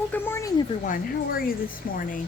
Well, good morning, everyone. How are you this morning?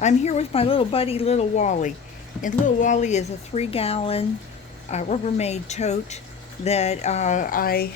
I'm here with my little buddy, Little Wally. And Little Wally is a 3-gallon Rubbermaid tote that I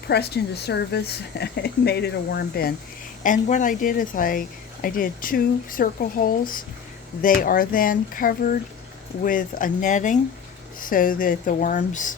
pressed into service and made it a worm bin. And what I did is I did 2 circle holes. They are then covered with a netting so that the worms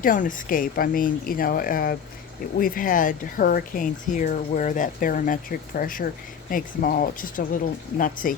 don't escape. I mean, we've had hurricanes here where that barometric pressure makes them all just a little nutsy,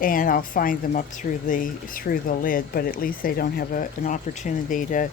and I'll find them up through the lid. But at least they don't have an opportunity to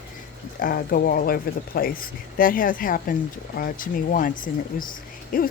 go all over the place. That has happened to me once, and it was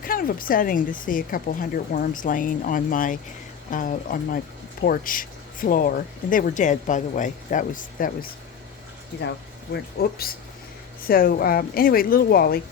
kind of upsetting to see a couple hundred worms laying on my porch floor, and they were dead, by the way. That was oops. So anyway, Little Wally.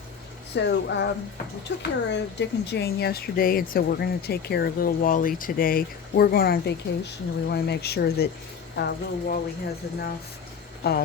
So we took care of Dick and Jane yesterday, and so we're going to take care of Little Wally today. We're going on vacation, and we want to make sure that Little Wally has enough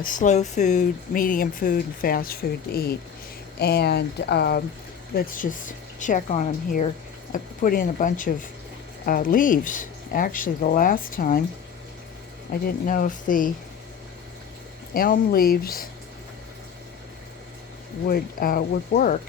slow food, medium food, and fast food to eat. And let's just check on him here. I put in a bunch of leaves. Actually, the last time, I didn't know if the elm leaves would work.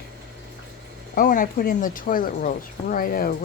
Oh, and I put in the toilet rolls. Righto.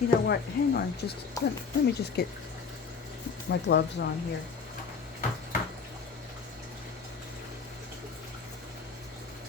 You know what? Hang on. Just let me just get my gloves on here.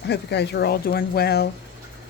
I hope you guys are all doing well.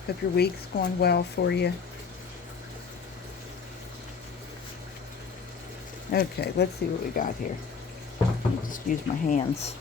Hope your week's going well for you. Okay, let's see what we got here. Just use my hands.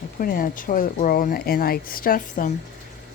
I put in a toilet roll and I stuffed them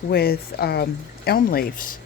with elm leaves.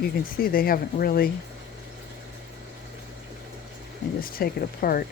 You can see they haven't really. And just take it apart.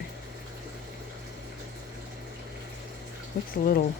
Looks a little.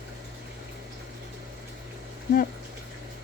Nope.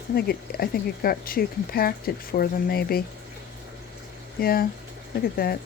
I think it got too compacted for them, maybe. Yeah, look at that.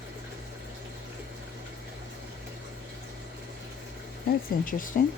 That's interesting.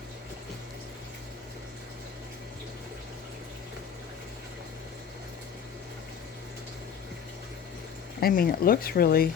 I mean, it looks really,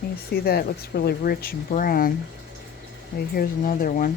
you can see that it looks really rich and brown. Okay, here's another one.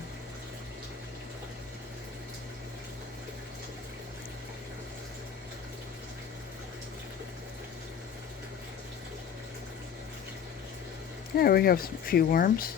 There we have a few worms.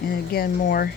And again, more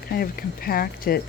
kind of compacted.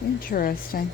Interesting.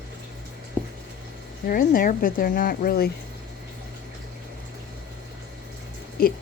They're in there, but they're not really.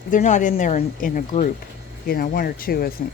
They're not in there in a group. One or two isn't.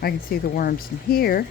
I can see the worms in here.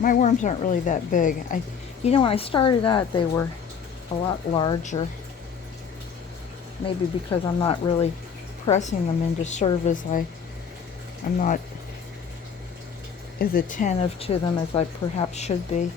My worms aren't really that big. When I started out, they were a lot larger. Maybe because I'm not really pressing them into service, I'm not as attentive to them as I perhaps should be.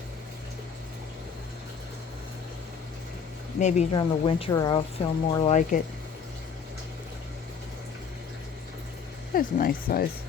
Maybe during the winter I'll feel more like it. That's a nice size.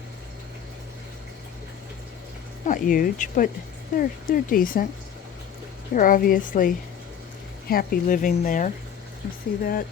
Not huge, but they're decent. They're obviously happy living there. You see that?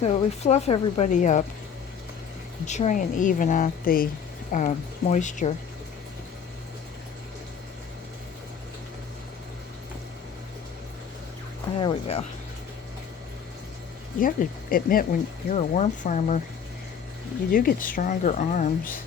So we fluff everybody up and try and even out the moisture. There we go. You have to admit, when you're a worm farmer, you do get stronger arms.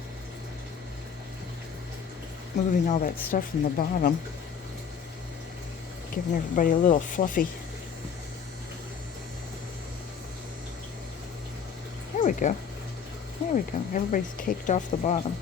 Moving all that stuff from the bottom, giving everybody a little fluffy. There we go. Everybody's caked off the bottom.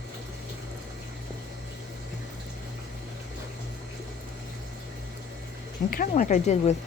And kind of like I did with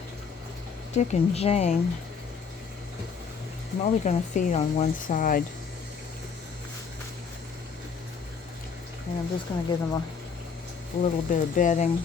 Dick and Jane, I'm only going to feed on one side. And I'm just going to give them a little bit of bedding.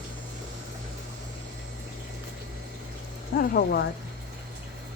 Not a whole lot.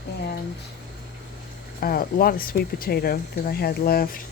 And a lot of sweet potato that I had left.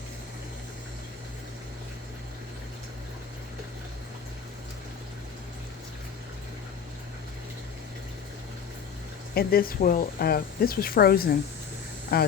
And this was frozen.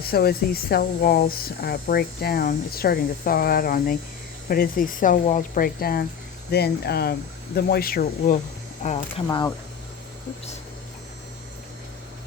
So as these cell walls break down, it's starting to thaw out on me, but as these cell walls break down, then the moisture will come out. Oops.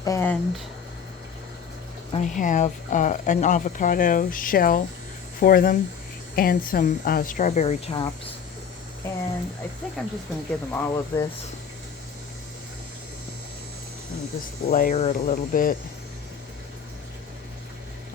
And I have an avocado shell for them and some strawberry tops. And I think I'm just going to give them all of this. Let me just layer it a little bit.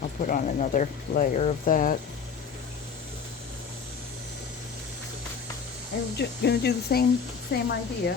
I'll put on another layer of that. And we're just going to do the same idea.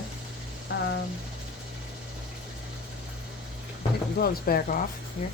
Take the gloves back off here.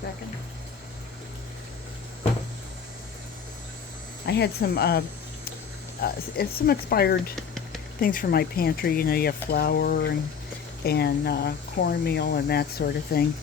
Second. I had some expired things from my pantry. You know, you have flour and cornmeal and that sort of thing.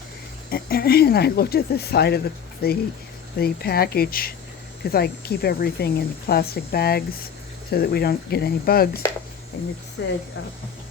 And I looked at the side of the package, because I keep everything in plastic bags so that we don't get any bugs. And it said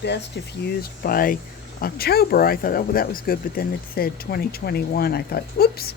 best if used by October. I thought, oh, well, that was good, but then it said 2021. I thought, oops,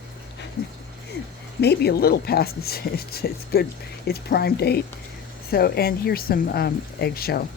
maybe a little past it's good. It's prime date. So, and here's some eggshell.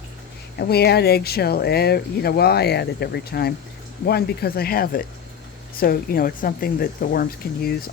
And we add eggshell, I add it every time. One, because I have it. So, it's something that the worms can use.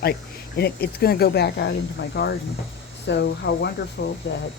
It's going to go back out into my garden. So how wonderful that,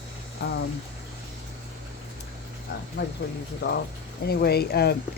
might as well use it all. Anyway,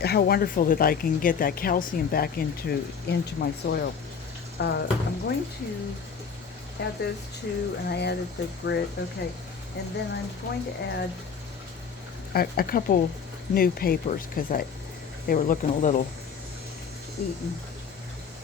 how wonderful that I can get that calcium back into my soil. I'm going to add those two, and I added the grit. Okay, and then I'm going to add a couple new papers, because they were looking a little eaten.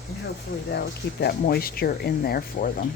And hopefully that will keep that moisture in there for them.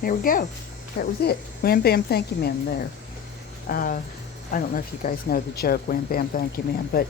There we go. That was it. Wham, bam, thank you, ma'am, there. I don't know if you guys know the joke, wham, bam, thank you, ma'am, but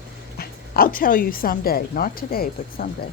I'll tell you someday. Not today, but someday.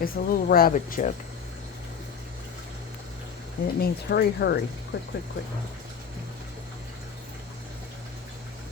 It's a little rabbit joke. And it means hurry, hurry. Quick, quick, quick.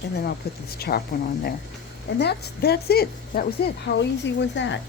And then I'll put this chop one on there. And that's it. That was it. How easy was that?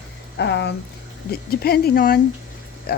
Depending on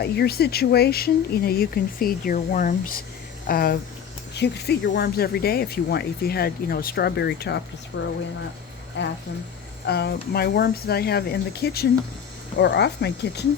your situation, you can feed your worms. You could feed your worms every day if you want. If you had, a strawberry top to throw in at them. My worms that I have in the kitchen or off my kitchen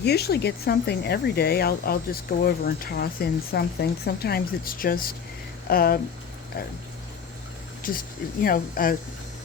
usually get something every day. I'll just go over and toss in something. Sometimes it's just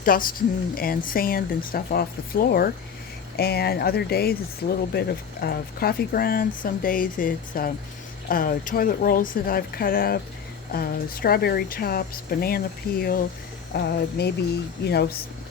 dust and sand and stuff off the floor, and other days it's a little bit of coffee grounds. Some days it's toilet rolls that I've cut up, strawberry tops, banana peel, maybe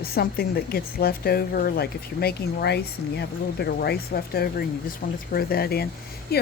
something that gets left over, like if you're making rice and you have a little bit of rice left over and you just want to throw that in,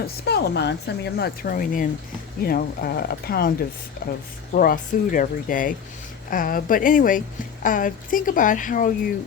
small amounts. I mean, I'm not throwing in a pound of raw food every day. But anyway, think about how you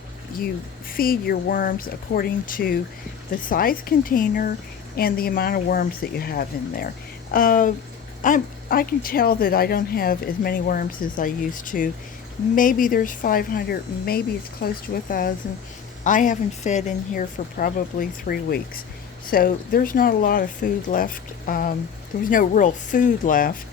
feed your worms according to the size container and the amount of worms that you have in there. I can tell that I don't have as many worms as I used to. Maybe there's 500, maybe it's close to 1,000. I haven't fed in here for probably 3 weeks. So there's not a lot of food left. There was no real food left.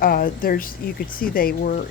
You could see they were,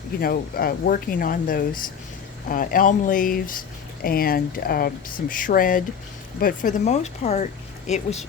working on those elm leaves and some shred, but for the most part, it was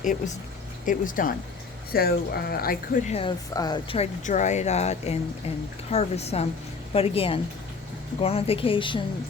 done. So I could have tried to dry it out and harvest some, but again, going on vacation,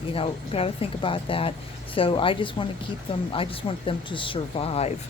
got to think about that. So I just want to keep them. I just want them to survive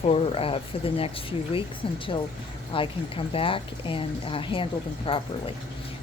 for the next few weeks until I can come back and handle them properly.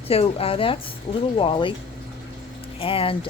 So that's Little Wally, and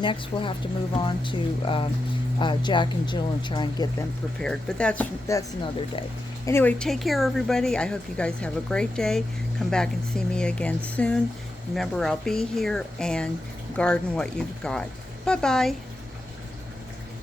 next we'll have to move on to Jack and Jill and try and get them prepared. But that's another day. Anyway, take care, everybody. I hope you guys have a great day. Come back and see me again soon. Remember, I'll be here, and garden what you've got. Bye-bye.